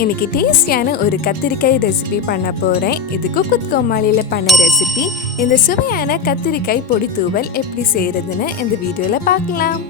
இன்னைக்கு டேஸ்டியான ஒரு கத்திரிக்காய் ரெசிபி பண்ண போகிறேன். இது குக் கோமாளியில் பண்ண ரெசிபி. இந்த சுவையான கத்திரிக்காய் பொடி தூவல் எப்படி செய்கிறதுன்னு இந்த வீடியோவில் பார்க்கலாம்.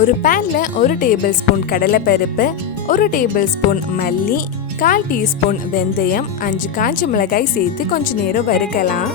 ஒரு பேனில் 1 டேபிள் ஸ்பூன் கடலைப்பருப்பு, 1 டேபிள் ஸ்பூன் மல்லி, 1/4 டீஸ்பூன் வெந்தயம், 5 காஞ்ச மிளகாய் சேர்த்து கொஞ்சம் நேரம் வறுக்கலாம்.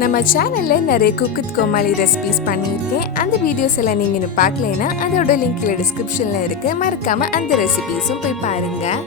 நம்ம சேனலில் நிறைய குக் வித் கோமாளி ரெசிபிஸ் பண்ணியிருக்கேன். அந்த வீடியோஸ் எல்லாம் நீங்கள் இன்னும் பார்க்கலைன்னா அதோட லிங்க் டிஸ்கிரிப்ஷனில் இருக்குது. மறக்காமல் அந்த ரெசிபிஸும் போய் பாருங்கள்.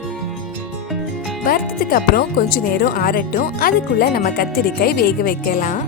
வறுத்ததுக்கு அப்புறம் கொஞ்சம் நேரம் ஆறட்டும். அதுக்குள்ளே நம்ம கத்திரிக்காய் வேக வைக்கலாம்.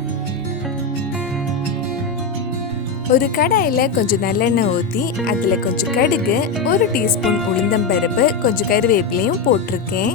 ஒரு கடாயில் கொஞ்சம் நல்லெண்ணெய் ஊற்றி அதில் கொஞ்சம் கடுகு, 1 டீஸ்பூன் உளுந்தம்பருப்பு, கொஞ்சம் கருவேப்பிலையும் போட்டிருக்கேன்.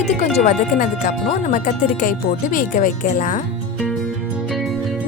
இது கொஞ்சம் வதக்கினதுக்கு அப்புறம் நம்ம கத்திரிக்காய் போட்டு வேக வைக்கலாம்.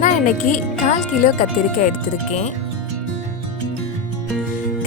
நான் இன்னைக்கு 1/4 கிலோ கத்திரிக்காய் எடுத்திருக்கேன்.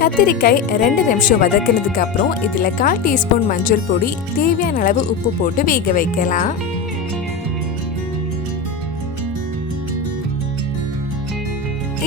கத்திரிக்காய் 2 நிமிஷம் வதக்கினதுக்கு அப்புறம் இதில் 1/4 டீஸ்பூன் மஞ்சள் பொடி, தேவையான அளவு உப்பு போட்டு வேக வைக்கலாம்.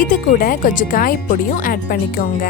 இது கூட கொஞ்சம் காய்பொடியும் ஆட் பண்ணிக்கோங்க.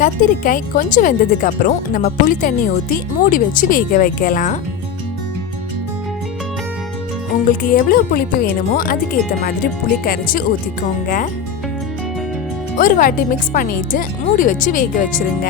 கத்திரிக்காய் கொஞ்சம் வெந்ததுக்கு அப்புறம் நம்ம புளி தண்ணி ஊற்றி மூடி வச்சு வேக வைக்கலாம். உங்களுக்கு எவ்வளவு புளிப்பு வேணுமோ அதுக்கேற்ற மாதிரி புளி கரைச்சி ஊற்றிக்கோங்க. ஒரு வாட்டி மிக்ஸ் பண்ணிட்டு மூடி வச்சு வேக வச்சிருங்க.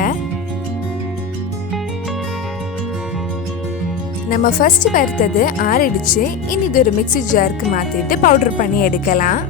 நம்ம ஃபர்ஸ்ட் வறுத்தது ஆறிடுச்சு. இனி இது ஒரு மிக்ஸி ஜாருக்கு மாற்றிட்டு பவுடர் பண்ணி எடுக்கலாம்.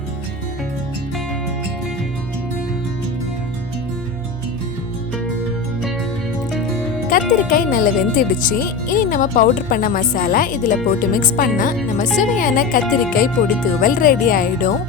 கத்திரிக்காய் நல்லா வெந்துடுச்சு. இனி நம்ம பவுடர் பண்ண மசாலா இதில் போட்டு மிக்ஸ் பண்ணால் நம்ம சுவையான கத்திரிக்காய் பொடி தூவல் ரெடி ஆயிடும்.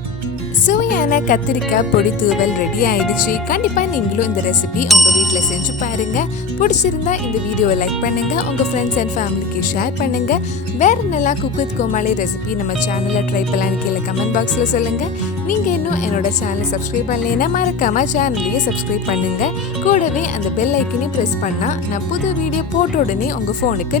சுவையான கத்திரிக்காய் பொடி தூவல் ரெடி ஆயிடுச்சு. கண்டிப்பாக நீங்களும் இந்த ரெசிபி உங்கள் வீட்டில் செஞ்சு பாருங்க. பிடிச்சிருந்தா இந்த வீடியோவை லைக் பண்ணுங்க, உங்கள் ஃப்ரெண்ட்ஸ் அண்ட் ஃபேமிலிக்கு ஷேர் பண்ணுங்க. வேற நல்லா குக் வித் கோமாளி ரெசிபி நம்ம சேனலில் ட்ரை பண்ணலான்னு கீழே கமெண்ட் பாக்ஸில் சொல்லுங்க. நீங்கள் இன்னும் என்னோட சேனலை சப்ஸ்கிரைப் பண்ணலைன்னா மறக்காம சேனலையும் சப்ஸ்கிரைப் பண்ணுங்க. கூடவே அந்த பெல் ஐக்கனையும் ப்ரெஸ் பண்ணால் நான் புது வீடியோ போட்ட உடனே உங்கள் ஃபோனுக்கு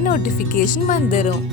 நோட்டிஃபிகேஷன் வந்துடும்.